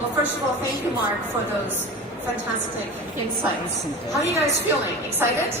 Well, first of all, thank you, Mark, for those fantastic insights. How are you guys feeling? Excited?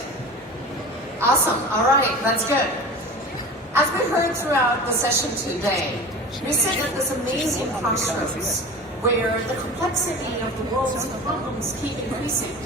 Awesome. All right, that's good. As we heard throughout the session today, we sit at this amazing crossroads where the complexity of the world's problems keep increasing,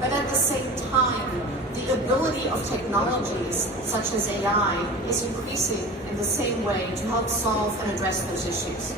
but at the same time, the ability of technologies such as AI is increasing in the same way to help solve and address those issues.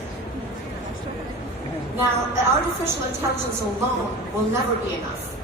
Now, artificial intelligence alone will never be enough.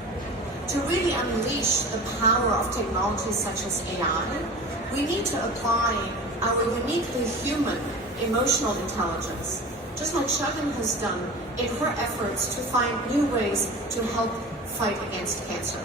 To really unleash the power of technologies such as AI, we need to apply our uniquely human emotional intelligence, just like Shagun has done in her efforts to find new ways to help fight against cancer.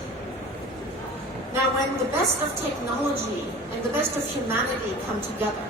Now, when the best of technology and the best of humanity come together,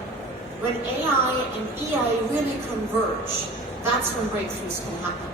when AI and EI really converge, that's when breakthroughs can happen.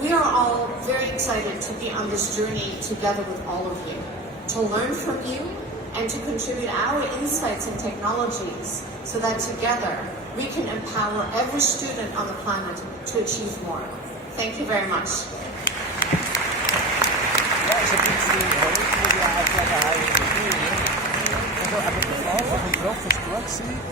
We are all very excited to be on this journey together with all of you, to learn from you and to contribute our insights and technologies so that together we can empower every student on the planet to achieve more. Thank you very much. Ja,